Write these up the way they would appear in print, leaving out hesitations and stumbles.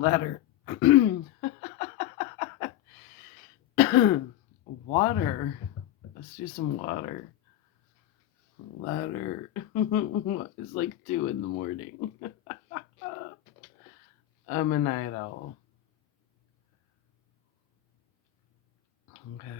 Letter. Water. Let's do some water. Letter. It's like 2 in the morning. I'm a night owl. Okay.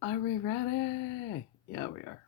Are we ready? Yeah, we are.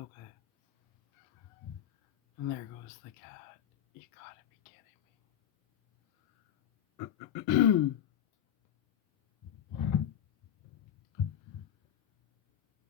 Okay. And there goes the cat. You gotta be kidding me.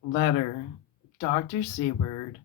Letter, Dr. Steward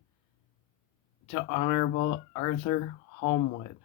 to Honorable Arthur Holmwood,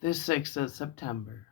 the 6th of September.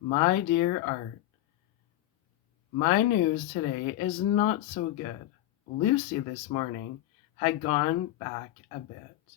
My dear Art, my news today is not so good. Lucy this morning had gone back a bit.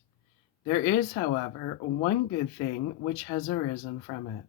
There is, however, one good thing which has arisen from it.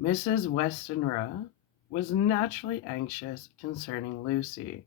Mrs. Westenra was naturally anxious concerning Lucy,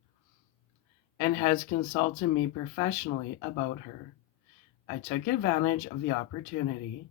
and has consulted me professionally about her. I took advantage of the opportunity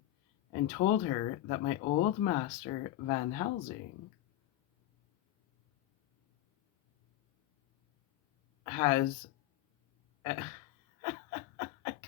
and told her that my old master Van Helsing has I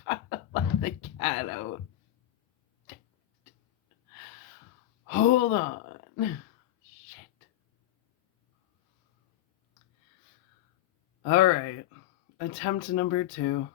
gotta let the cat out. Hold on. Shit. Alright. Attempt number 2.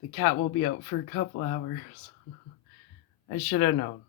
The cat will be out for a couple hours. I should have known.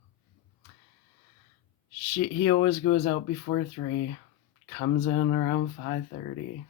He always goes out before 3. Comes in around 5:30.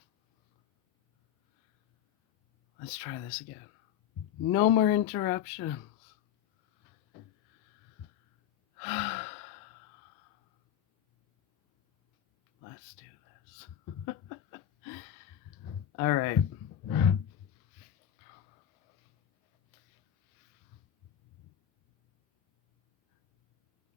Let's try this again. No more interruptions. Let's do this. All right.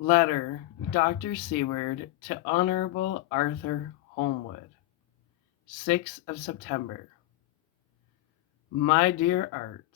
Letter, Dr. Steward to Honorable Arthur Holmwood, 6th of September. My dear Art,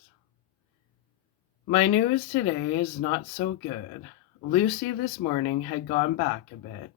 my news today is not so good. Lucy this morning had gone back a bit.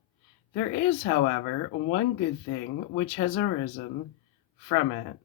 There is, however, one good thing which has arisen from it.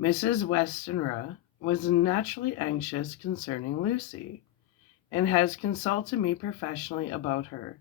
Mrs. Westenra was naturally anxious concerning Lucy, and has consulted me professionally about her.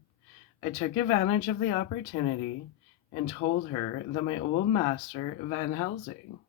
I took advantage of the opportunity and told her that my old master Van Helsing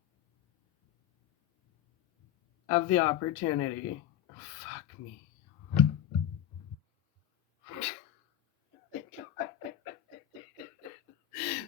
of the opportunity. Fuck me.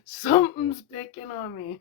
Something's picking on me.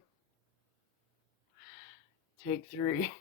Take 3.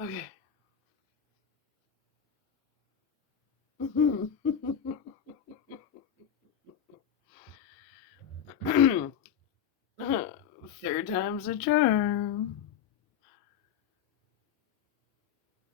Okay. Third time's a charm.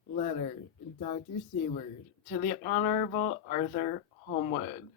Letter, Dr. Steward to the Honorable Arthur Holmwood,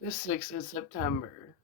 the 6th of September.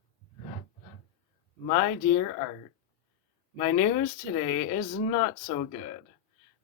My dear Art, my news today is not so good.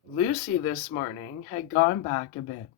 Lucy this morning had gone back a bit.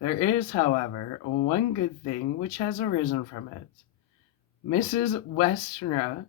There is, however, one good thing which has arisen from it. Mrs. Westenra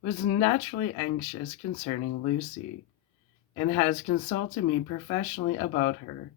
was naturally anxious concerning Lucy, and has consulted me professionally about her.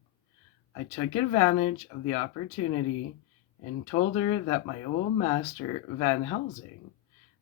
I took advantage of the opportunity and told her that my old master Van Helsing,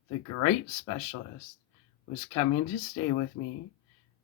the great specialist, was coming to stay with me,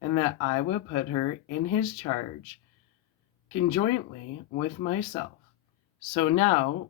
and that I would put her in his charge conjointly with myself. So now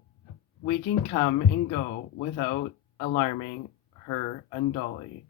we can come and go without alarming her unduly.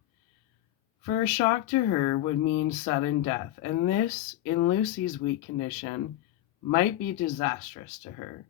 For a shock to her would mean sudden death, and this, in Lucy's weak condition, might be disastrous to her.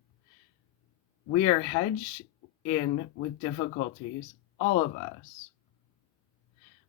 We are hedged in with difficulties, all of us.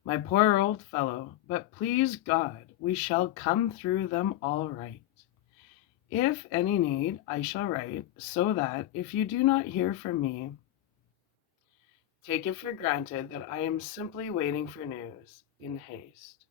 My poor old fellow, but please God, we shall come through them all right. If any need, I shall write, so that if you do not hear from me, take it for granted that I am simply waiting for news in haste.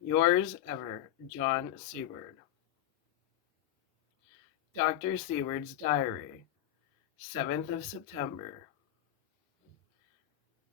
Yours ever, John Steward. Dr. Seward's Diary, 7th of September.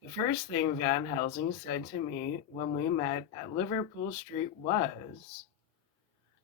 The first thing Van Helsing said to me when we met at Liverpool Street was,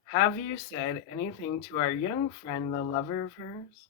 "Have you said anything to our young friend, the lover of hers?"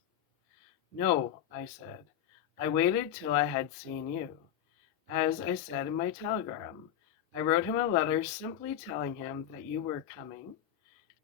"No," I said. "I waited till I had seen you. As I said in my telegram, I wrote him a letter simply telling him that you were coming,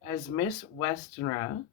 as Miss Westenra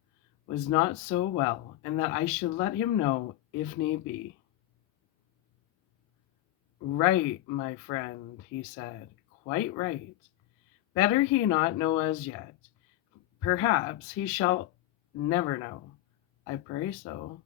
was not so well, and that I should let him know if need be." "Right, my friend," he said, "quite right. Better he not know as yet. Perhaps he shall never know. I pray so.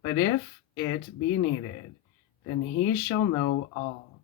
But if it be needed, then he shall know all.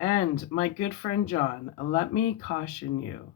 And, my good friend John, let me caution you.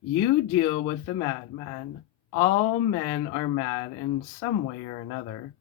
You deal with the madman. All men are mad in some way or another.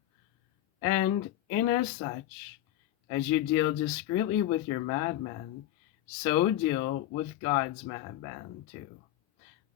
And in as such, as you deal discreetly with your madman, so deal with God's madman too,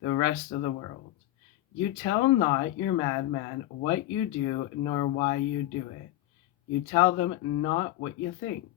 the rest of the world. You tell not your madman what you do nor why you do it. You tell them not what you think.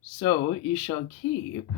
So you shall keep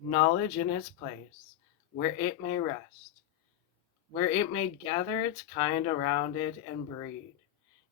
knowledge in its place, where it may rest, where it may gather its kind around it and breed.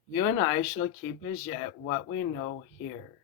You and I shall keep as yet what we know here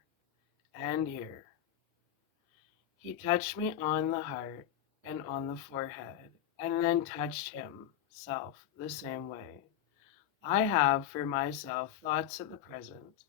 and here. He touched me on the heart and on the forehead, and then touched himself the same way. I have for myself thoughts at the present.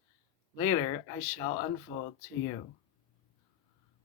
Later I shall unfold to you.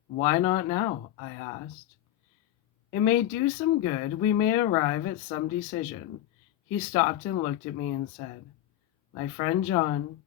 Why not now? I asked. It may do some good. We may arrive at some decision. He stopped and looked at me and said, "My friend John,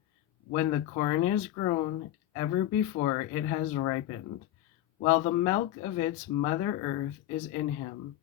when the corn is grown, ever before it has ripened, while the milk of its mother earth is in him,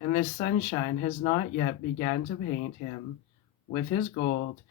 and the sunshine has not yet begun to paint him with his gold,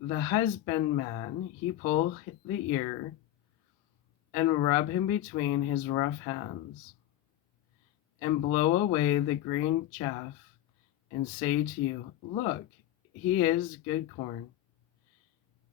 the husbandman he pull the ear and rub him between his rough hands, and blow away the green chaff, and say to you, 'Look, he is good corn.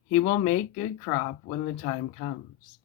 He will make good crop when the time comes.'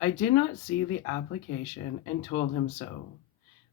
I did not see the application and told him so.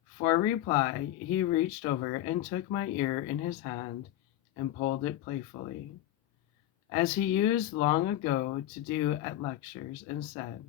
For reply, he reached over and took my ear in his hand and pulled it playfully, as he used long ago to do at lectures, and said,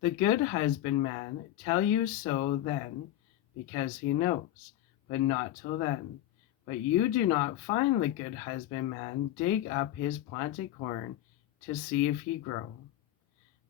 'The good husbandman tell you so then, because he knows, but not till then. But you do not find the good husbandman dig up his planted corn to see if he grow.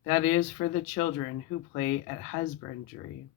That is for the children who play at husbandry,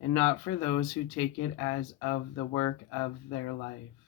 and not for those who take it as of the work of their life.'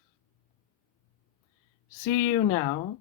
See you now,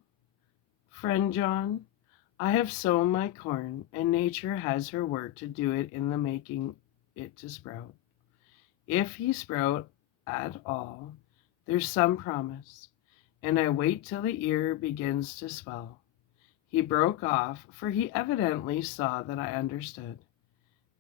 friend John, I have sown my corn, and nature has her work to do it in the making it to sprout. If he sprout at all, there's some promise, and I wait till the ear begins to swell." He broke off, for he evidently saw that I understood.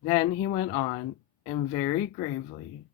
Then he went on, and very gravely,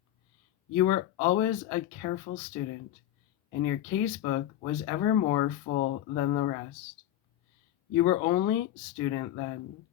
"You were always a careful student, and your case book was ever more full than the rest. You were only student then.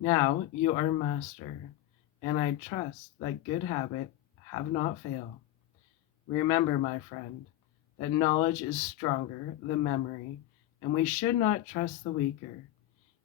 Now you are master, and I trust that good habit have not failed. Remember, my friend, that knowledge is stronger than memory, and we should not trust the weaker,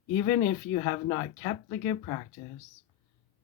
even if you have not kept the good practice.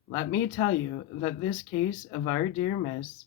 Let me tell you that this case of our dear Miss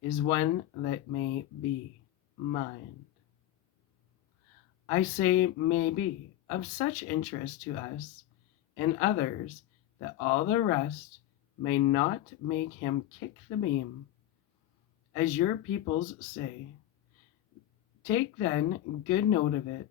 is one that may be mine. I say may be, of such interest to us and others that all the rest may not make him kick the beam. as your peoples say. Take then good note of it.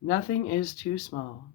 Nothing is too small.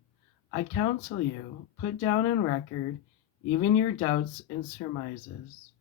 I counsel you, put down on record even your doubts and surmises.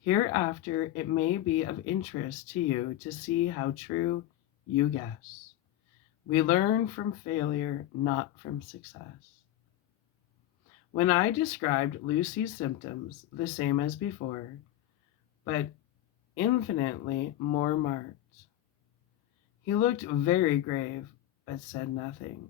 Hereafter it may be of interest to you to see how true you guess. We learn from failure, not from success. When I described Lucy's symptoms, the same as before, but infinitely more marked, he looked very grave, but said nothing.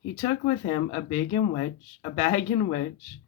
He took with him a bag in which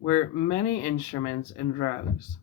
were many instruments and drugs,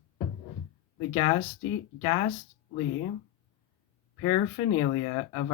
the ghastly paraphernalia of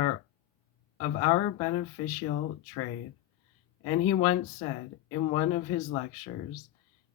our beneficial trade. And he once said in one of his lectures,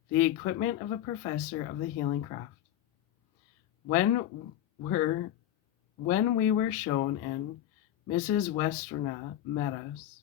the equipment of a professor of the healing craft. When were when we were shown in, Mrs. Westerna met us.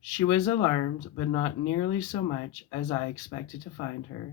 She was alarmed, but not nearly so much as I expected to find her.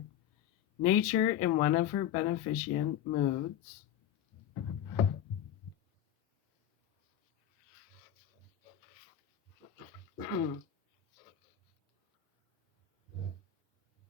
Nature, in one of her beneficent moods,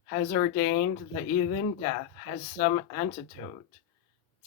has ordained that even death has some antidote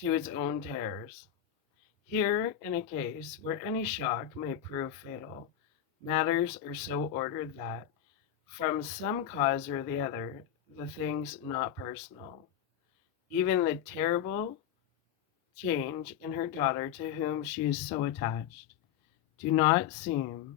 to its own terrors. Here, in a case where any shock may prove fatal, matters are so ordered that, from some cause or the other, the thing's not personal. Even the terrible change in her daughter, to whom she is so attached, do not seem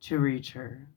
to reach her.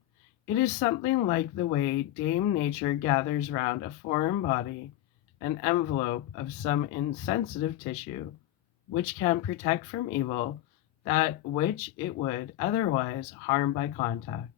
It is something like the way Dame Nature gathers round a foreign body an envelope of some insensitive tissue which can protect from evil that which it would otherwise harm by contact.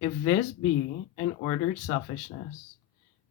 If this be an ordered selfishness,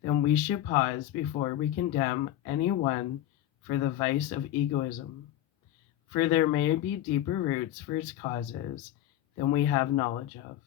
then we should pause before we condemn any one for the vice of egoism, for there may be deeper roots for its causes than we have knowledge of.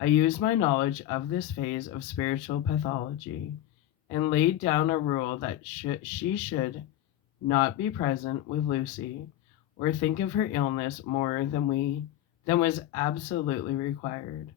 I used my knowledge of this phase of spiritual pathology and laid down a rule that she should not be present with Lucy or think of her illness more than was absolutely required.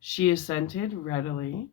She assented readily,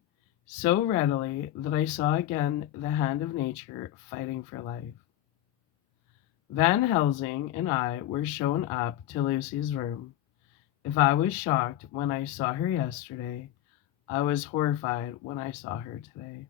so readily that I saw again the hand of nature fighting for life. Van Helsing and I were shown up to Lucy's room. If I was shocked when I saw her yesterday, I was horrified when I saw her today.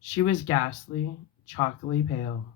She was ghastly, chalkily pale.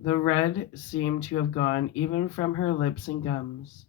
The red seemed to have gone even from her lips and gums,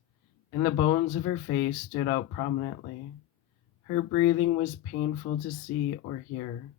and the bones of her face stood out prominently. Her breathing was painful to see or hear.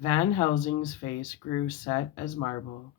Van Helsing's face grew set as marble,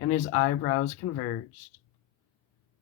and his eyebrows converged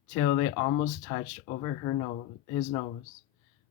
till they almost touched over his nose.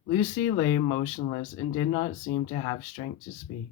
Lucy lay motionless and did not seem to have strength to speak.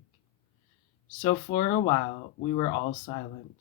So for a while we were all silent.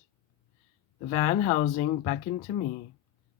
The Van Helsing beckoned to me,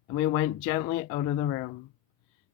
and we went gently out of the room.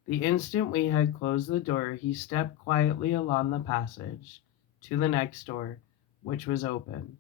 The instant we had closed the door, he stepped quietly along the passage to the next door, which was open.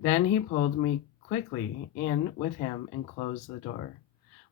Then he pulled me quickly in with him and closed the door.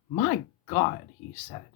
"My God," he said,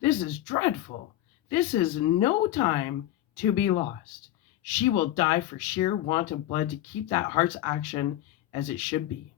"this is dreadful. This is no time to be lost. She will die for sheer want of blood to keep that heart's action as it should be.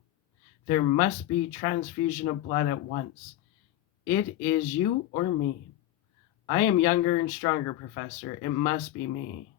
There must be transfusion of blood at once. It is you or me. I am younger and stronger, Professor. It must be me."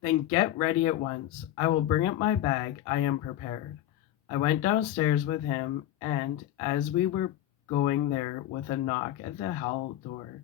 "Then get ready at once. I will bring up my bag. I am prepared." I went downstairs with him, and as we were going there with a knock at the hall door.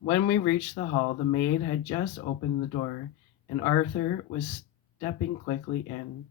When we reached the hall, the maid had just opened the door, and Arthur was stepping quickly in.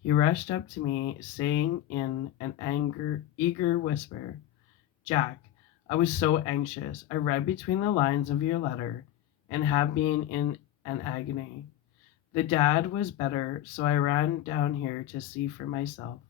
He rushed up to me, saying in an eager whisper, "Jack, I was so anxious. I read between the lines of your letter and have been in an agony. The dad was better, so I ran down here to see for myself."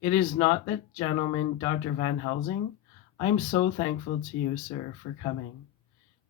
"It is not that gentleman, Dr. Van Helsing? I am so thankful to you, sir, for coming."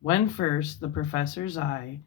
When first the professor's eye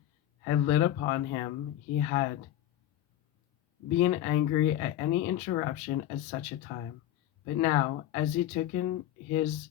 had lit upon him. He had been angry at any interruption at such a time. But now, as he took in his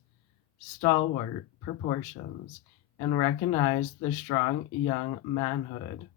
stalwart proportions and recognized the strong young manhood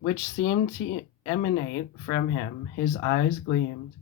which seemed to emanate from him, his eyes gleamed.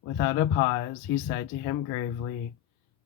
Without a pause, he said to him gravely,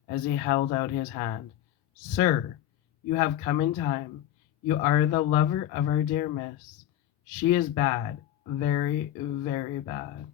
as he held out his hand, "Sir, you have come in time. You are the lover of our dear miss. She is bad, very, very bad."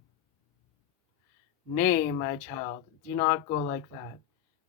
"Nay, my child, do not go like that."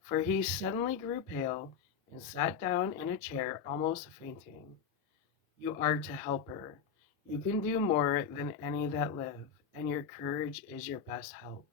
For he suddenly grew pale and sat down in a chair, almost fainting. "You are to help her. You can do more than any that live, and your courage is your best help."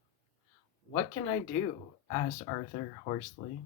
"What can I do?" asked Arthur hoarsely.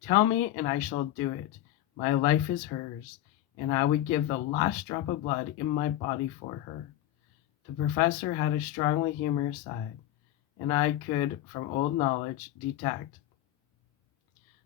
"Tell me, and I shall do it. My life is hers, and I would give the last drop of blood in my body for her." The professor had a strongly humorous side, and I could, from old knowledge, detect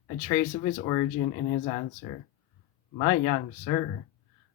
a trace of his origin in his answer. "My young sir,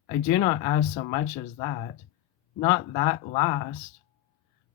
I do not ask so much as that. Not that last.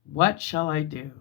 What shall I do?"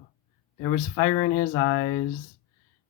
There was fire in his eyes,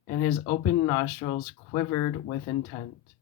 and his open nostrils quivered with intent.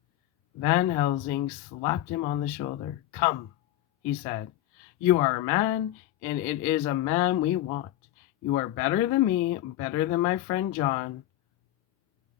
Van Helsing slapped him on the shoulder. "Come," he said. "You are a man, and it is a man we want. You are better than me, better than my friend John."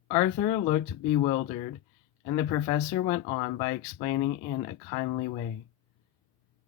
Arthur looked bewildered, and the professor went on by explaining in a kindly way.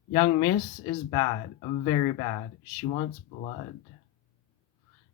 "Young miss is bad, very bad. She wants blood,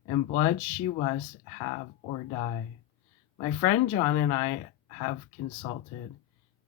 and blood she must have or die. My friend John and I have consulted,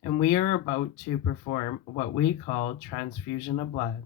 and we are about to perform what we call transfusion of blood,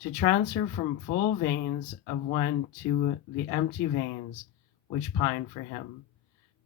to transfer from full veins of one to the empty veins which pine for him.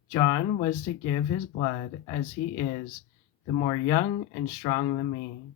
John was to give his blood as he is the more young and strong than me."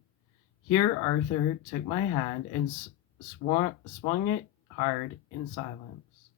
Here Arthur took my hand and swung it hard in silence.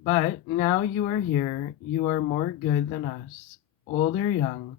"But now you are here, you are more good than us, old or young,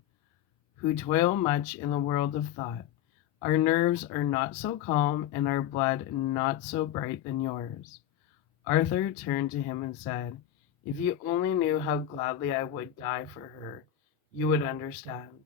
who toil much in the world of thought. Our nerves are not so calm and our blood not so bright than yours." Arthur turned to him and said, "If you only knew how gladly I would die for her, you would understand."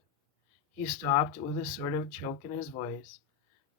He stopped with a sort of choke in his voice.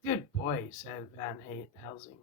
"Good boy," said Van Helsing.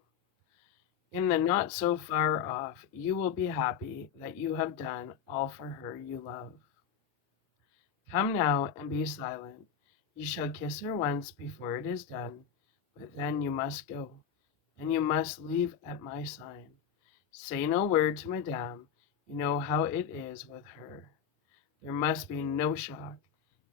"In the not so far off, you will be happy that you have done all for her you love. Come now and be silent. You shall kiss her once before it is done, but then you must go, and you must leave at my sign. Say no word to Madame. You know how it is with her. There must be no shock.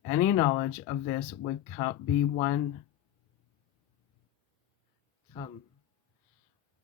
Any knowledge of this would be one. Come."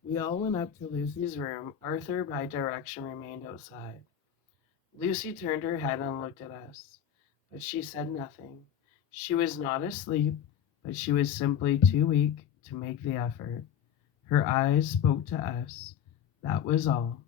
We all went up to Lucy's room. Arthur, by direction, remained outside. Lucy turned her head and looked at us, but she said nothing. She was not asleep, but she was simply too weak to make the effort. Her eyes spoke to us. That was all.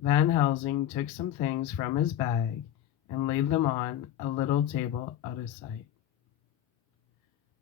Van Helsing took some things from his bag and laid them on a little table out of sight.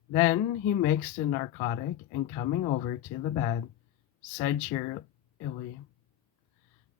Then he mixed a narcotic and, coming over to the bed, said cheerily,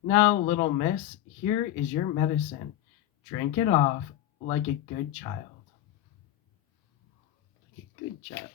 "Now, little miss, here is your medicine. Drink it off like a good child." Like a good child.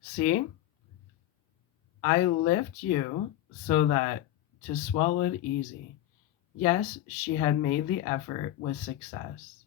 "See, I lift you so that to swallow it easy." Yes, she had made the effort with success.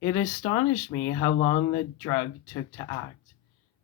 It astonished me how long the drug took to act.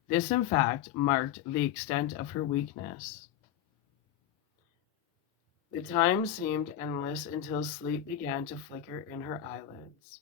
This, in fact, marked the extent of her weakness. The time seemed endless until sleep began to flicker in her eyelids.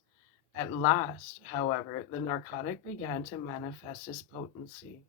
At last, however, the narcotic began to manifest its potency,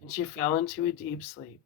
and she fell into a deep sleep.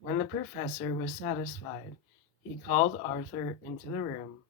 When the professor was satisfied, he called Arthur into the room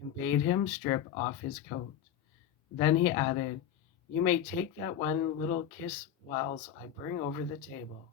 and bade him strip off his coat. Then he added, You may take that one little kiss whiles I bring over the table.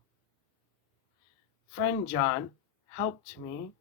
Friend John helped me,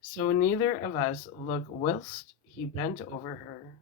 so neither of us looked whilst he bent over her.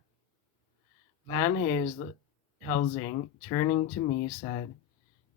Van Helsing, turning to me, said,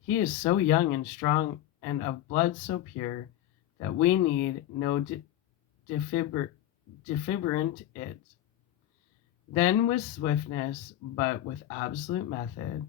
"He is so young and strong, and of blood so pure, that we need no defibrant it." Then, with swiftness, but with absolute method,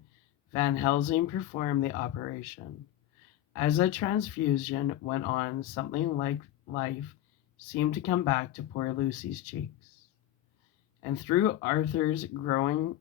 Van Helsing performed the operation. As the transfusion went on, something like life seemed to come back to poor Lucy's cheeks, and through Arthur's growing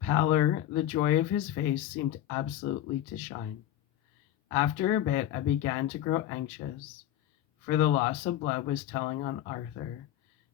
pallor, the joy of his face seemed absolutely to shine. After a bit, I began to grow anxious, for the loss of blood was telling on Arthur.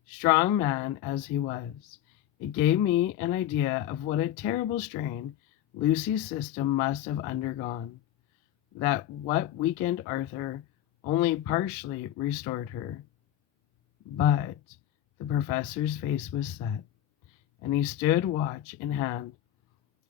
Strong man as he was, it gave me an idea of what a terrible strain Lucy's system must have undergone, that what weakened Arthur only partially restored her. But the professor's face was set, and he stood watch in hand,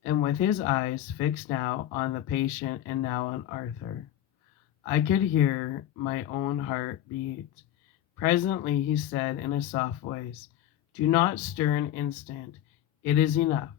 and with his eyes fixed now on the patient and now on Arthur. I could hear my own heart beat. Presently he said in a soft voice, "Do not stir an instant. It is enough.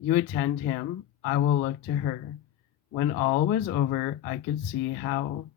You attend him. I will look to her." When all was over, I could see how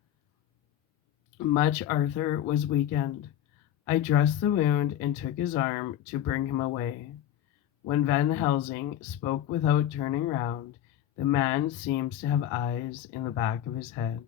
much Arthur was weakened. I dressed the wound and took his arm to bring him away. When Van Helsing spoke without turning round, the man seems to have eyes in the back of his head.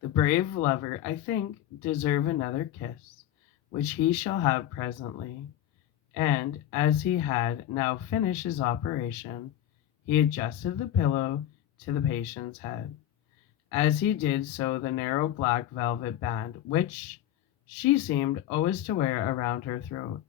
The brave lover, I think, deserve another kiss, which he shall have presently. And as he had now finished his operation, he adjusted the pillow to the patient's head. As he did so, the narrow black velvet band, which she seemed always to wear around her throat,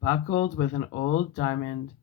buckled with an old diamond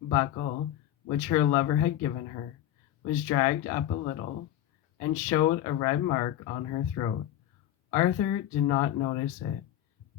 buckle which her lover had given her, was dragged up a little, and showed a red mark on her throat. Arthur did not notice it,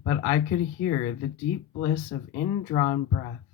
but I could hear the deep bliss of indrawn breath,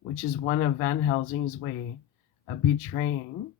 which is one of Van Helsing's way of betraying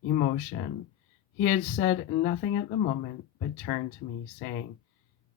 emotion. He had said nothing at the moment, but turned to me, saying,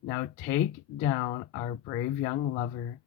"Now take down our brave young lover,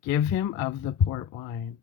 give him of the port wine,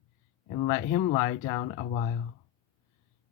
and let him lie down a while.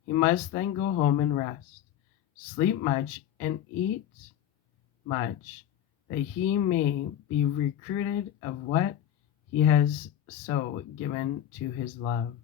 He must then go home and rest, sleep much, and eat much, that he may be recruited of what he has so given to his love.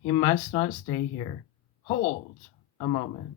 He must not stay here. Hold a moment.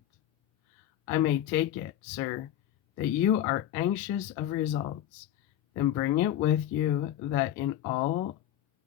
I may take it, sir, that you are anxious of results. Then bring it with you that in all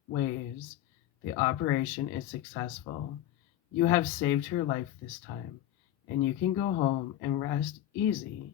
ways the operation is successful. You have saved her life this time, and you can go home and rest easy."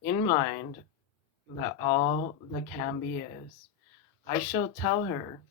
In mind that all that can be is, I shall tell her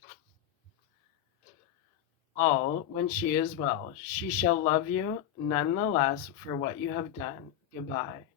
all when she is well. She shall love you none the less for what you have done. Goodbye.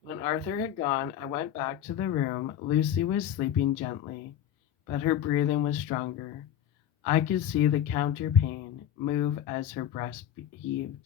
When Arthur had gone, I went back to the room. Lucy was sleeping gently, but her breathing was stronger. I could see the counterpane move as her breast heaved.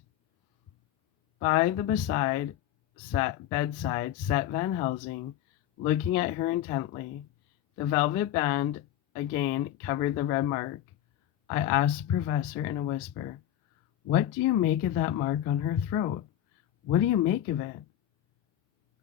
By the bedside sat Van Helsing, looking at her intently. The velvet band again covered the red mark. I asked the professor in a whisper, "What do you make of that mark on her throat? What do you make of it?"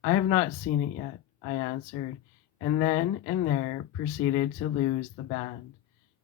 "I have not seen it yet," I answered, and then and there proceeded to loose the band.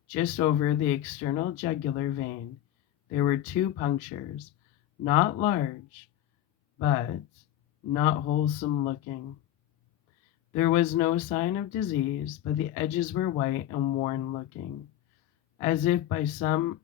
Just over the external jugular vein there were two punctures, not large, but not wholesome looking. There was no sign of disease, but the edges were white and worn looking, as if by some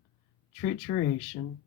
trituration.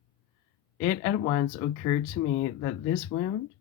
It at once occurred to me that this wound,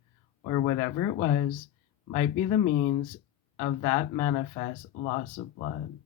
or whatever it was, might be the means of that manifest loss of blood.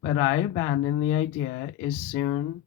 But I abandoned the idea as soon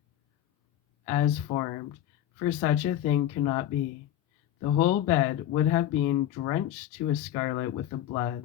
as formed, for such a thing could not be. The whole bed would have been drenched to a scarlet with the blood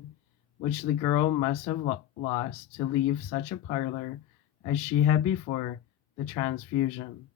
which the girl must have lost to leave such a parlor as she had before the transfusion.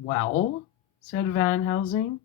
Well, said Van Helsing.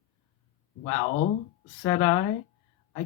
Well, said I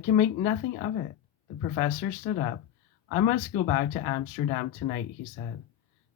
can make nothing of it. The professor stood up. I must go back to Amsterdam tonight, he said.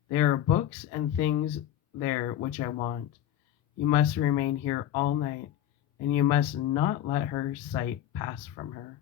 There are books and things there which I want. You must remain here all night, and you must not let her sight pass from her.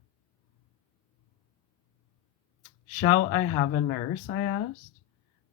Shall I have a nurse? I asked.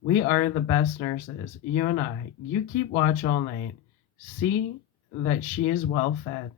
We are the best nurses, you and I. You keep watch all night. See that she is well fed,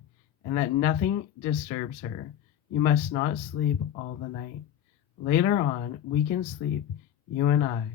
and that nothing disturbs her. You must not sleep all the night. Later on, we can sleep, you and I.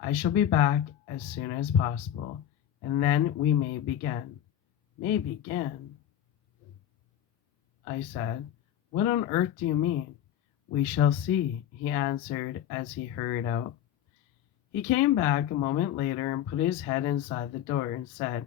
I shall be back as soon as possible, and then we may begin. May begin, I said. What on earth do you mean? We shall see, he answered as he hurried out. He came back a moment later and put his head inside the door and said,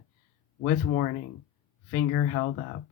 with warning, finger held up,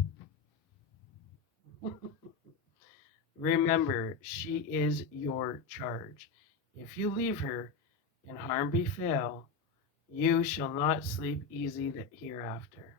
remember, she is your charge. If you leave her, and harm befall, you shall not sleep easy hereafter.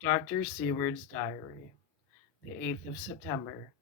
Dr. Seward's Diary, the 8th of September.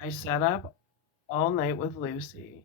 I sat up all night with Lucy.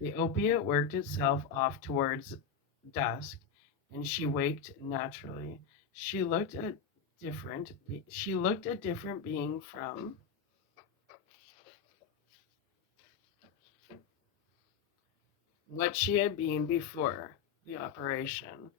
The opiate worked itself off towards dusk, and she waked naturally. She looked a different being from what she had been before the operation.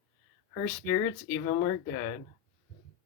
Her spirits even were good,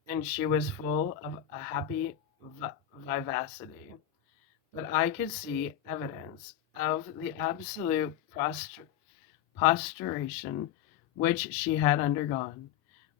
and she was full of a happy vivacity. But I could see evidence of the absolute prostration which she had undergone.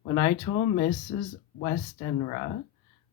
When I told Mrs. Westenra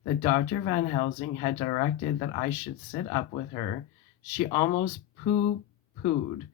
that Dr. Van Helsing had directed that I should sit up with her, she almost pooh-poohed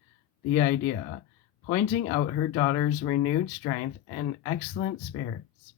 the idea, pointing out her daughter's renewed strength and excellent spirits.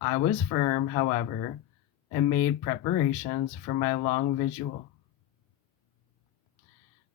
I was firm, however, and made preparations for my long vigil.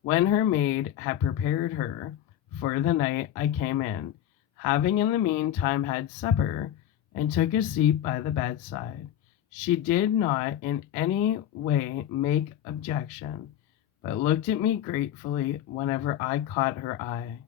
When her maid had prepared her for the night, I came in, having in the meantime had supper, and took a seat by the bedside. She did not in any way make objection, but looked at me gratefully whenever I caught her eye.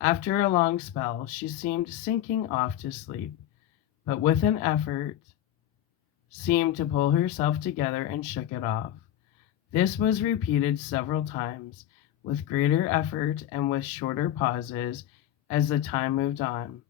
After a long spell, she seemed sinking off to sleep, but with an effort seemed to pull herself together and shook it off. This was repeated several times, with greater effort and with shorter pauses as the time moved on.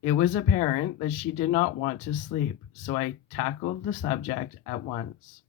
It was apparent that she did not want to sleep, so I tackled the subject at once.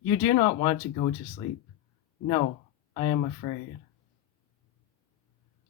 You do not want to go to sleep? No, I am afraid.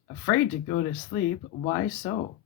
Afraid to go to sleep? Why so?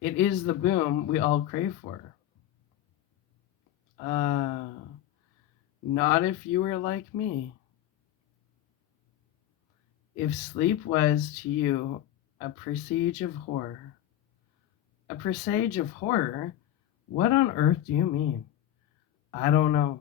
It is the boon we all crave for. Not if you were like me. If sleep was to you a presage of horror. A presage of horror? What on earth do you mean? I don't know.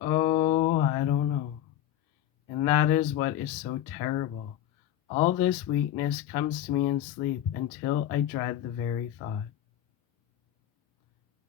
Oh, I don't know. And that is what is so terrible. All this weakness comes to me in sleep until I dread the very thought.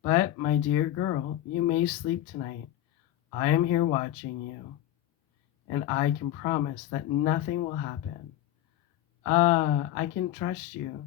But, my dear girl, you may sleep tonight. I am here watching you, and I can promise that nothing will happen. I can trust you.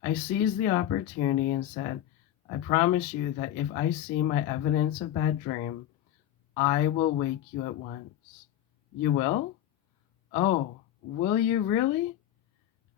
I seized the opportunity and said, I promise you that if I see my evidence of bad dream, I will wake you at once. You will? Oh, will you really?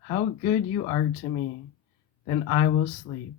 How good you are to me. Then I will sleep.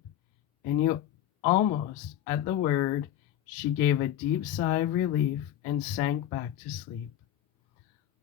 And you almost, at the word, she gave a deep sigh of relief and sank back to sleep.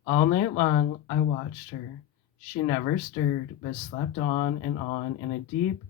All night long I watched her. She never stirred, but slept on in a deep,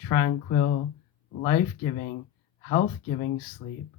tranquil, life-giving, health-giving sleep.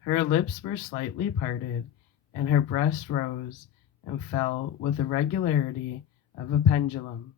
Her lips were slightly parted, and her breast rose and fell with the regularity of a pendulum.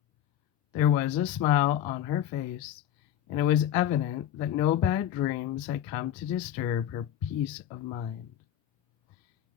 There was a smile on her face, and it was evident that no bad dreams had come to disturb her peace of mind.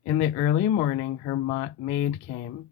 In the early morning, her maid came,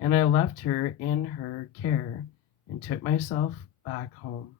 and I left her in her care and took myself back home.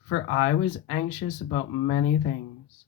For I was anxious about many things.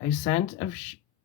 I sent a,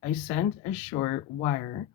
I sent a short wire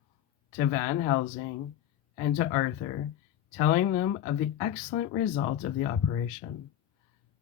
to Van Helsing and to Arthur, telling them of the excellent result of the operation.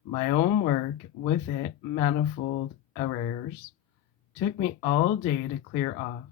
My own work, with it manifold errors, took me all day to clear off.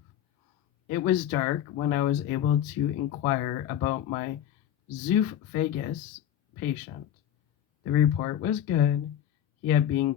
It was dark when I was able to inquire about my zoophagus patient. The report was good. He had been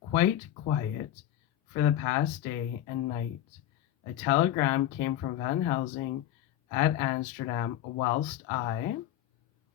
quite quiet for the past day and night. A telegram came from Van Helsing at Amsterdam whilst I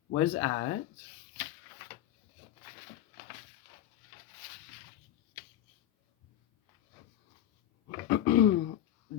was at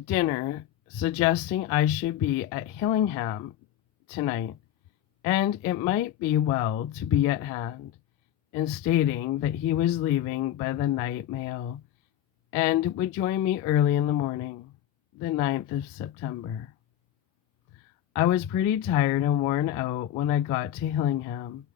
dinner, suggesting I should be at Hillingham tonight, and it might be well to be at hand, and stating that he was leaving by the night mail and would join me early in the morning, the 9th of September. I was pretty tired and worn out when I got to Hillingham.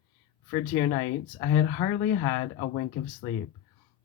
For 2 nights I had hardly had a wink of sleep,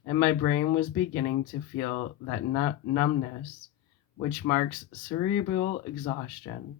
and my brain was beginning to feel that numbness which marks cerebral exhaustion.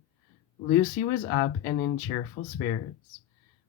Lucy was up and in cheerful spirits.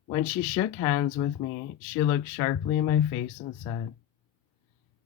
When she shook hands with me, she looked sharply in my face and said,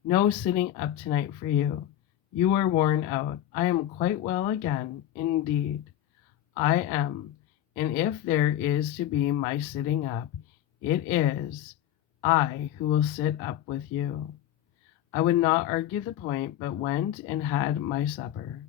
"No sitting up tonight for you. You are worn out. I am quite well again, indeed. I am, and if there is to be my sitting up, it is I who will sit up with you." I would not argue the point, but went and had my supper.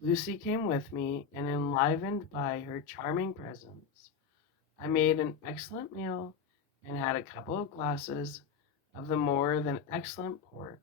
Lucy came with me, and enlivened by her charming presence, I made an excellent meal and had a couple of glasses of the more than excellent port.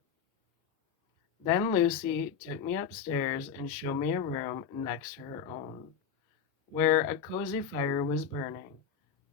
Then Lucy took me upstairs and showed me a room next to her own, where a cozy fire was burning.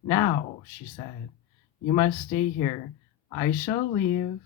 "Now," she said, "you must stay here. I shall leave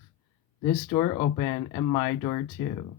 this door open and my door too.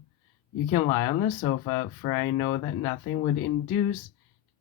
You can lie on the sofa, for I know that nothing would induce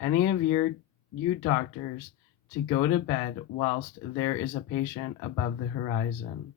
any of you doctors to go to bed whilst there is a patient above the horizon.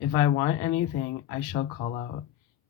If I want anything, I shall call out,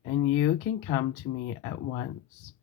and you can come to me at once.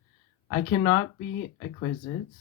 I cannot be exquisite,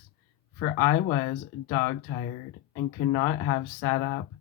for I was dog-tired, and could not have sat up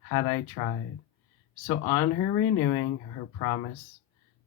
had I tried." So on her renewing her promise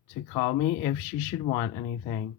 to call me if she should want anything,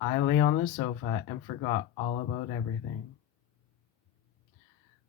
I lay on the sofa and forgot all about everything.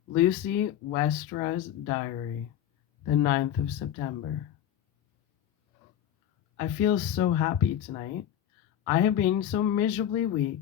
Lucy Westra's Diary, the 9th of September. I feel so happy tonight. I have been so miserably weak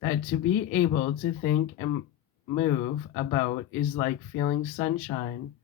that to be able to think and move about is like feeling sunshine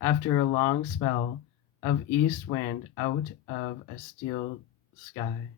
after a long spell of east wind out of a steel sky.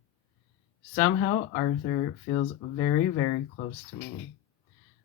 Somehow Arthur feels very, very close to me.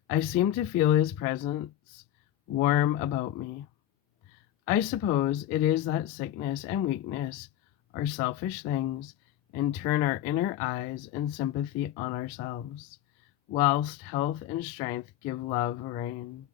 I seem to feel his presence warm about me. I suppose it is that sickness and weakness are selfish things and turn our inner eyes and sympathy on ourselves, whilst health and strength give love rein,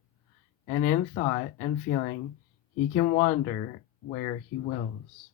and in thought and feeling he can wander where he wills.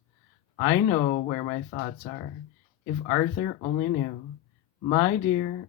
I know where my thoughts are. If Arthur only knew. My dear,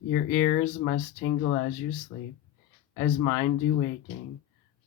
your ears must tingle as you sleep, as mine do waking.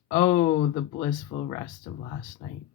Oh, the blissful rest of last night.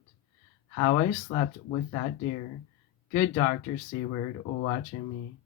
How I slept with that dear, good Dr. Steward watching me.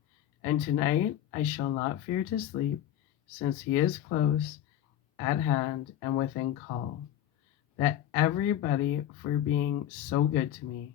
And tonight I shall not fear to sleep, since he is close at hand and within call. That everybody for being so good to me.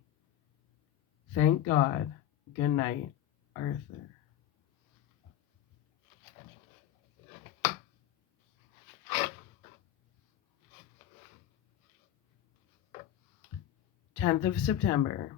Thank God. Good night, Arthur. 10th of September.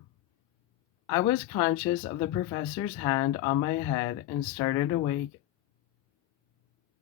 I was conscious of the professor's hand on my head and started awake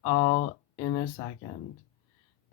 all in a second.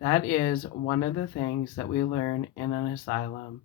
That is one of the things that we learn in an asylum,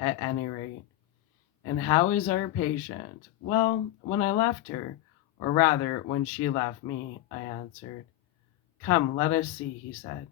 at any rate. And how is our patient? Well, when I left her, or rather, when she left me, I answered. Come, let us see, he said,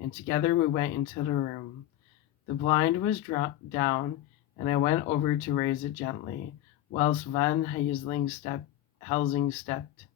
and together we went into the room. The blind was down, and I went over to raise it gently, whilst Helsing stepped,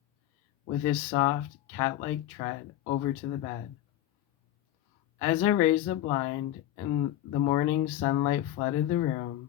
with his soft, cat-like tread, over to the bed. As I raised the blind, and the morning sunlight flooded the room,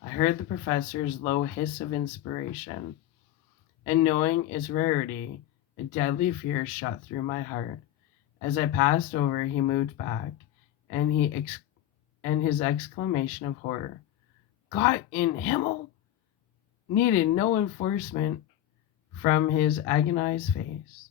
I heard the professor's low hiss of inspiration, and knowing its rarity, a deadly fear shot through my heart. As I passed over, he moved back, and his exclamation of horror, "God in Himmel!" needed no enforcement from his agonized face.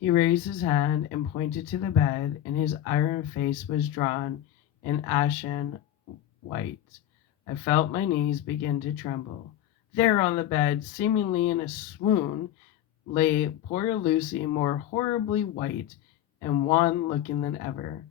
He raised his hand and pointed to the bed, and his iron face was drawn in ashen white. I felt my knees begin to tremble. There on the bed, seemingly in a swoon, lay poor Lucy, more horribly white and wan-looking than ever.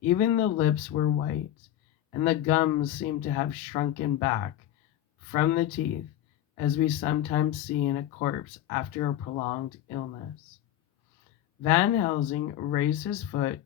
Even the lips were white, and the gums seemed to have shrunken back from the teeth, as we sometimes see in a corpse after a prolonged illness. Van Helsing raised his foot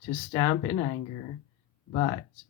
to stamp in anger, but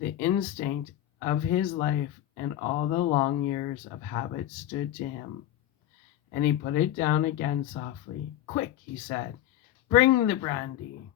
the instinct of his life and all the long years of habit stood to him, and he put it down again softly. Quick, he said, bring the brandy.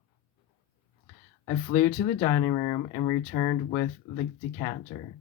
I flew to the dining room and returned with the decanter.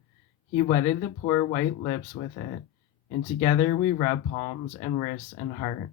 He wetted the poor white lips with it, and together we rubbed palms and wrists and heart.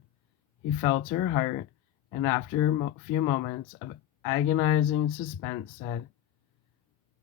He felt her heart, and after a few moments of agonizing suspense said,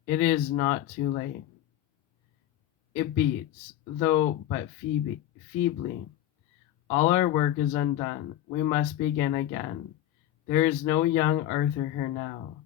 It is not too late. It beats, though but feebly. All our work is undone. We must begin again. There is no young Arthur here now.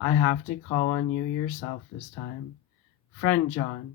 I have to call on you yourself this time. Friend John.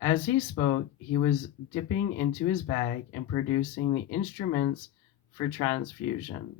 As he spoke, he was dipping into his bag and producing the instruments for transfusion.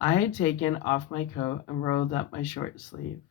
I had taken off my coat and rolled up my short sleeve.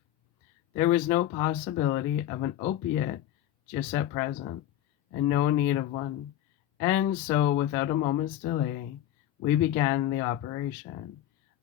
There was no possibility of an opiate just at present, and no need of one. And so, without a moment's delay, we began the operation.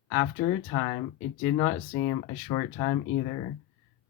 After a time, it did not seem a short time either,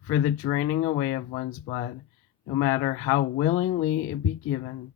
for the draining away of one's blood, no matter how willingly it be given,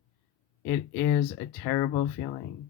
it is a terrible feeling.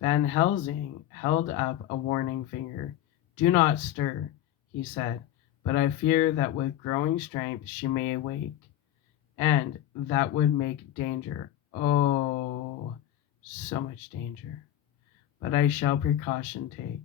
Van Helsing held up a warning finger. Do not stir, he said, but I fear that with growing strength she may awake, and that would make danger. Oh, so much danger. But I shall precaution take.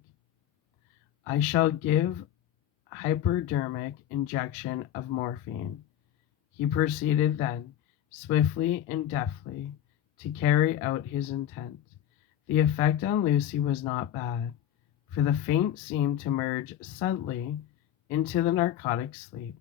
I shall give hypodermic injection of morphine. He proceeded then, swiftly and deftly, to carry out his intent. The effect on Lucy was not bad, for the faint seemed to merge subtly into the narcotic sleep.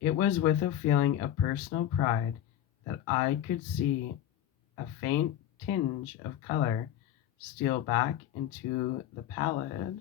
It was with a feeling of personal pride that I could see a faint tinge of color steal back into the pallid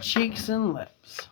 cheeks and lips.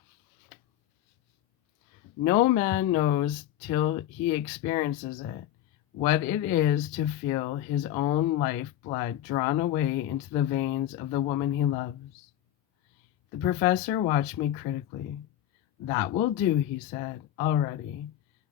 No man knows till he experiences it what it is to feel his own life blood drawn away into the veins of the woman he loves. The professor watched me critically. That will do, he said, already.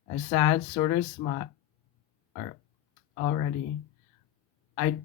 A sad sort of smile. Already. I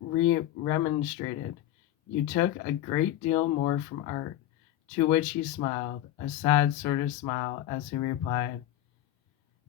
remonstrated. You took a great deal more from art. To which he smiled, a sad sort of smile, as he replied,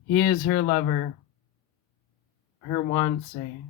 He is her lover, her fiancé.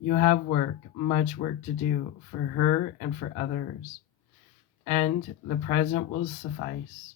You have work, much work to do, for her and for others, and the present will suffice.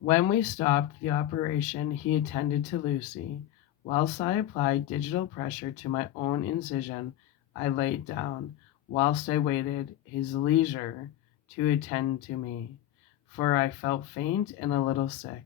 When we stopped the operation, he attended to Lucy, Whilst I applied digital pressure to my own incision, I laid down, whilst I waited his leisure to attend to me, for I felt faint and a little sick.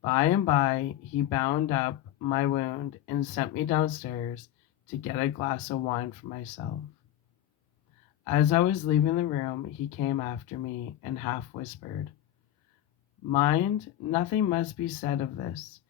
By and by he bound up my wound and sent me downstairs to get a glass of wine for myself. As I was leaving the room, he came after me and half whispered, "Mind, nothing must be said of this.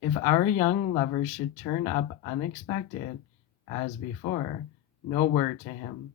If our young lover should turn up unexpected, as before, no word to him.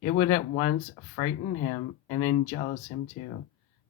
It would at once frighten him and enjealous him too.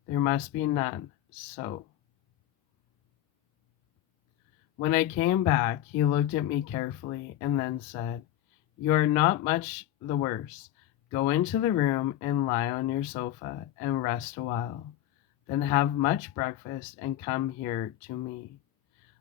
There must be none. So." When I came back, he looked at me carefully and then said, "You are not much the worse. Go into the room and lie on your sofa and rest a while. Then have much breakfast and come here to me."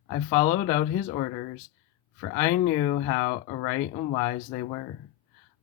I followed out his orders, for I knew how right and wise they were.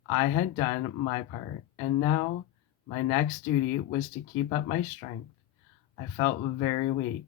I had done my part, and now my next duty was to keep up my strength. I felt very weak,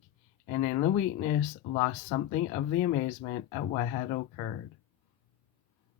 and in the weakness lost something of the amazement at what had occurred.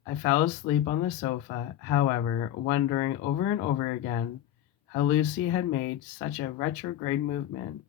I fell asleep on the sofa, however, wondering over and over again how Lucy had made such a retrograde movement,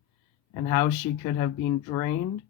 and how she could have been drained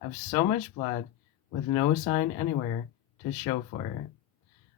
of so much blood with no sign anywhere to show for it.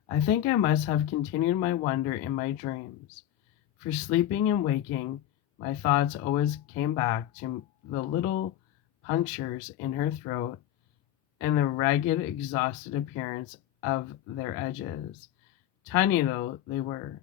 I think I must have continued my wonder in my dreams, for sleeping and waking, my thoughts always came back to the little punctures in her throat and the ragged, exhausted appearance of their edges, tiny though they were.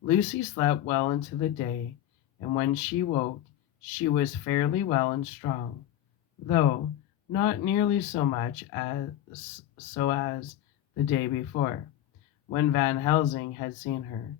Lucy slept well into the day, and when she woke, she was fairly well and strong, though not nearly so much as the day before, when Van Helsing had seen her.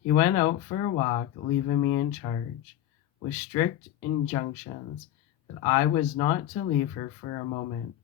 He went out for a walk, leaving me in charge, with strict injunctions that I was not to leave her for a moment.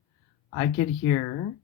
I could hear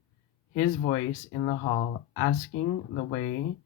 his voice in the hall asking the way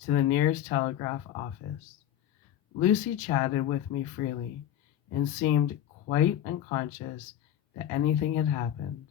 to the nearest telegraph office. Lucy chatted with me freely and seemed quite unconscious that anything had happened.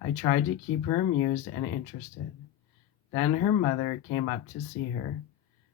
I tried to keep her amused and interested. Then her mother came up to see her.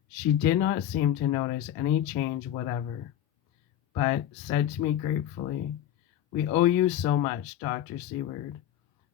She did not seem to notice any change whatever, but said to me gratefully, "We owe you so much, Dr. Steward,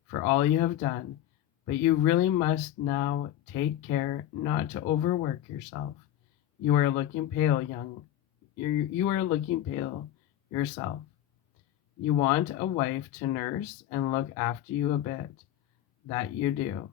for all you have done, but you really must now take care not to overwork yourself. You are looking pale, you are looking pale yourself. You want a wife to nurse and look after you a bit. That you do."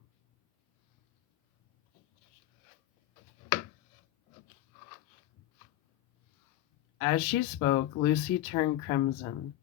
As she spoke, Lucy turned crimson,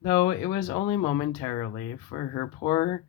though it was only momentarily, for her poor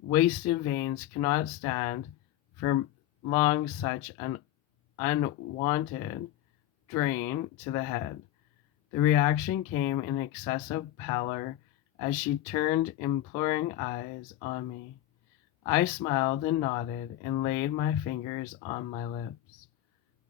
wasted veins cannot stand for long such an unwonted drain to the head. The reaction came in excessive pallor as she turned imploring eyes on me. I smiled and nodded and laid my fingers on my lips.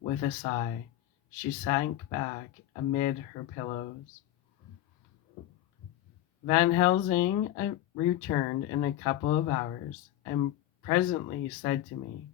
With a sigh, she sank back amid her pillows. Van Helsing returned in a couple of hours and presently said to me,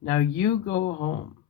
"Now you go home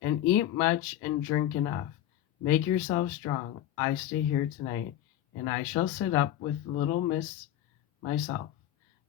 and eat much and drink enough. Make yourself strong. I stay here tonight, and I shall sit up with little miss myself.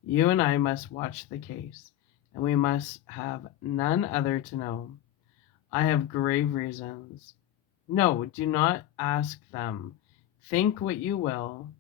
You and I must watch the case, and we must have none other to know. I have grave reasons." "No, do not ask them. Think what you will.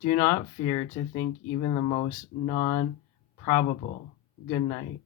Do not fear to think even the most non-probable. Good night."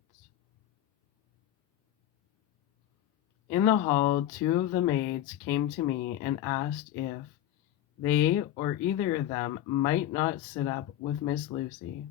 In the hall, two of the maids came to me and asked if they or either of them might not sit up with Miss Lucy.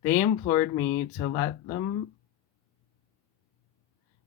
They implored me to let them,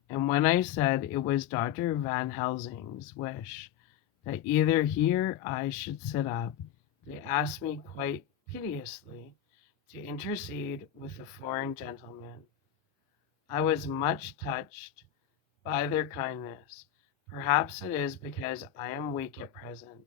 and when I said it was Dr. Van Helsing's wish that either he or I should sit up, they asked me quite piteously to intercede with the foreign gentleman. I was much touched by their kindness. Perhaps it is because I am weak at present,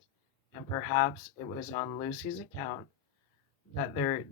and perhaps it was on Lucy's account that their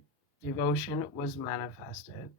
devotion was manifested,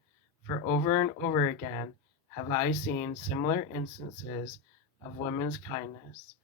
for over and over again have I seen similar instances of women's kindness.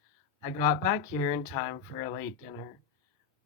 I got back here in time for a late dinner,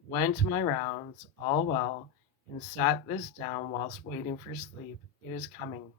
went my rounds, all well, and sat this down whilst waiting for sleep. It is coming.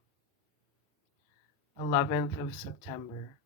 11th of September.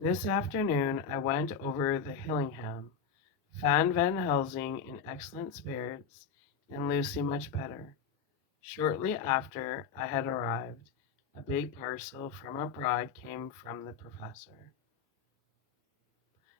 This afternoon I went over the Hillingham, found Van Helsing in excellent spirits, and Lucy much better. Shortly after I had arrived, a big parcel from abroad came from the professor.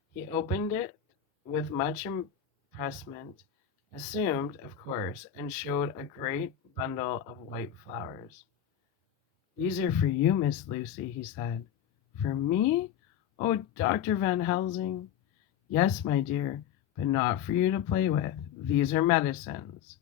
He opened it with much impressment, assumed, of course, and showed a great bundle of white flowers. "These are for you, Miss Lucy," he said. "For me? Oh, Dr. Van Helsing." "Yes, my dear, but not for you to play with. These are medicines."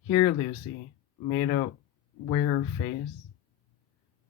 "Here, Lucy," made a weary face.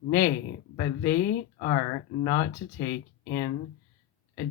"Nay, but they are not to take in a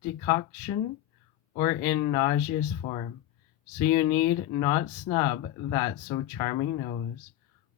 decoction or in nauseous form, so you need not snub that so charming nose,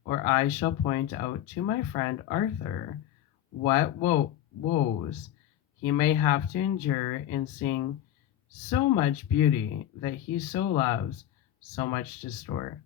or I shall point out to my friend Arthur what woes he may have to endure in seeing so much beauty that he so loves so much to store.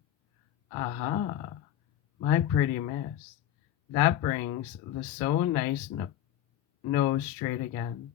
Aha, my pretty miss, that brings the so nice nose straight again.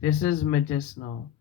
This is medicinal,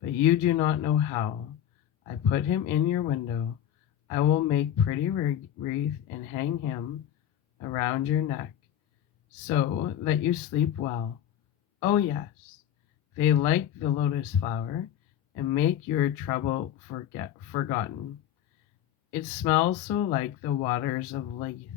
but you do not know how. I put him in your window. I will make pretty wreath and hang him around your neck, so that you sleep well. Oh yes, they like the lotus flower, and make your trouble forgotten. It smells so like the waters of Lethe,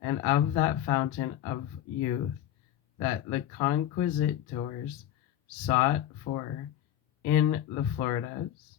and of that fountain of youth that the conquistadors sought for in the Floridas,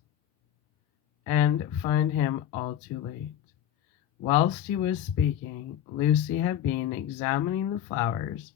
and find him all too late. Whilst he was speaking, Lucy had been examining the flowers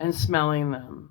and smelling them.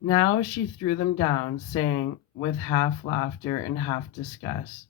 Now she threw them down, saying, with half laughter and half disgust,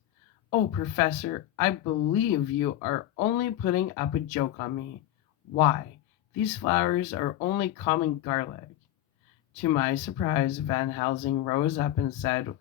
"Oh, Professor, I believe you are only putting up a joke on me. Why, these flowers are only common garlic." To my surprise, Van Helsing rose up and said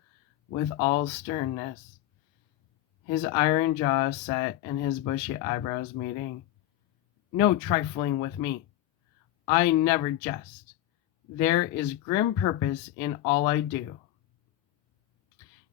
with all sternness, his iron jaw set and his bushy eyebrows meeting, "No trifling with me. I never jest. There is grim purpose in all I do,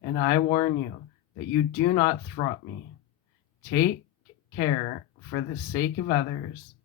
and I warn you that you do not thwart me. Take care for the sake of others,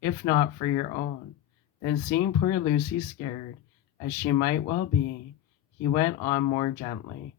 if not for your own." Then seeing poor Lucy scared, as she might well be, he went on more gently.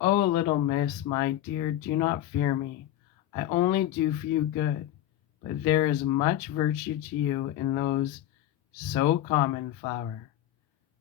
"Oh, little miss, my dear, do not fear me. I only do for you good, but there is much virtue to you in those so common flower.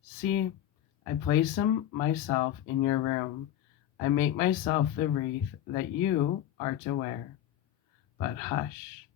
See, I place them myself in your room. I make myself the wreath that you are to wear. But hush,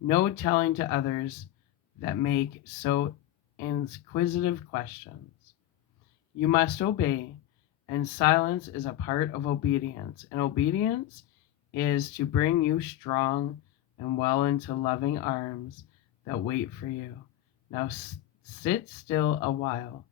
no telling to others that make so inquisitive questions. You must obey, and silence is a part of obedience, and obedience is to bring you strong and well into loving arms that wait for you. Now sit still a while.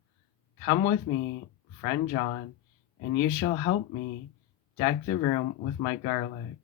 Come with me, friend John, and you shall help me deck the room with my garlic,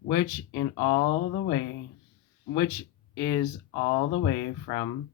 which is all the way from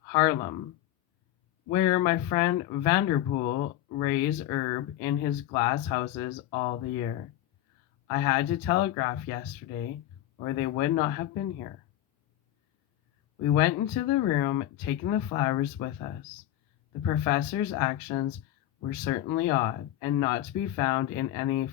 Haarlem, where my friend Vanderpool raised herb in his glass houses all the year. I had to telegraph yesterday, or they would not have been here." We went into the room, taking the flowers with us. The professor's actions were certainly odd, and not to be found in any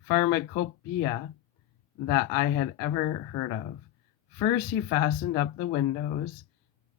pharmacopoeia that I had ever heard of. First he fastened up the windows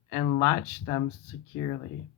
and latched them securely.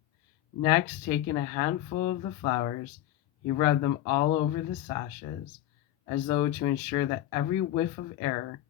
Next, taking a handful of the flowers, he rubbed them all over the sashes. as though to ensure that every whiff of air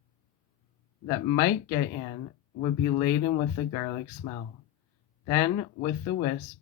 that might get in would be laden with the garlic smell. Then, with the wisp,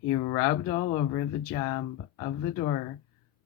he rubbed all over the jamb of the door,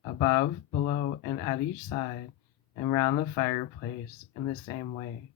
above, below, and at each side, and round the fireplace in the same way.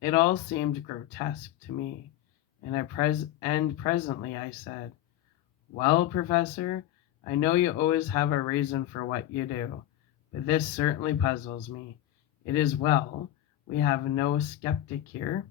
It all seemed grotesque to me, and presently I said, "Well, Professor, I know you always have a reason for what you do, but this certainly puzzles me. It is well we have no skeptic here,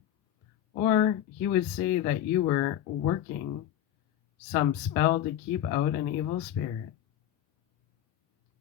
or he would say that you were working some spell to keep out an evil spirit."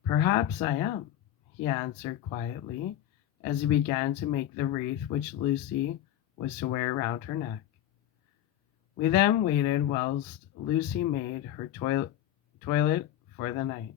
"Perhaps I am," he answered quietly, as he began to make the wreath which Lucy was to wear round her neck. We then waited whilst Lucy made her toilet for the night,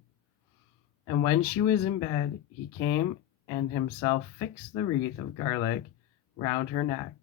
and when she was in bed, he came and himself fixed the wreath of garlic round her neck.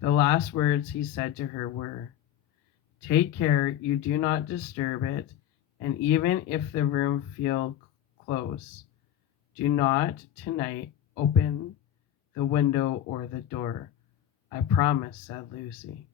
The last words he said to her were, "Take care you do not disturb it, and even if the room feel close, do not tonight open the window or the door." "I promise," said Lucy.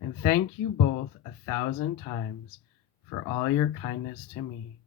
"And thank you both 1,000 times for all your kindness to me.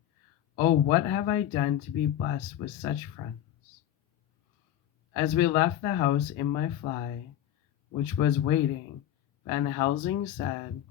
Oh, what have I done to be blessed with such friends?" As we left the house in my fly, which was waiting, Van Helsing said,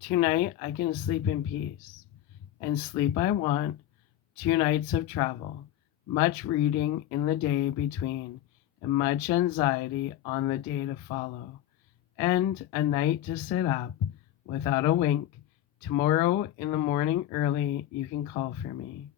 "Tonight I can sleep in peace, and sleep I want, 2 nights of travel, much reading in the day between, and much anxiety on the day to follow, and a night to sit up without a wink. Tomorrow in the morning early you can call for me,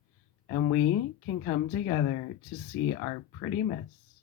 and we can come together to see our pretty miss.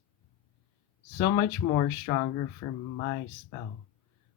So much more stronger for my spell,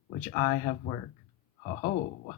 which I have worked. Ho ho!"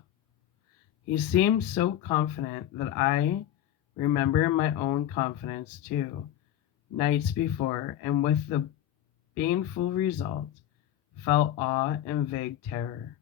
He seemed so confident that I remember my own confidence too, nights before, and with the baneful result, felt awe and vague terror.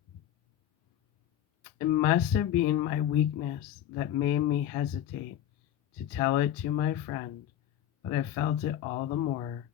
It must have been my weakness that made me hesitate to tell it to my friend, but I felt it all the more,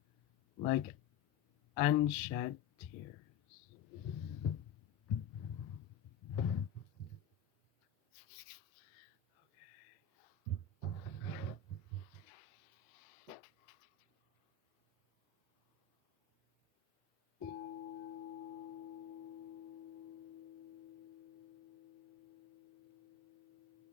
like unshed tears.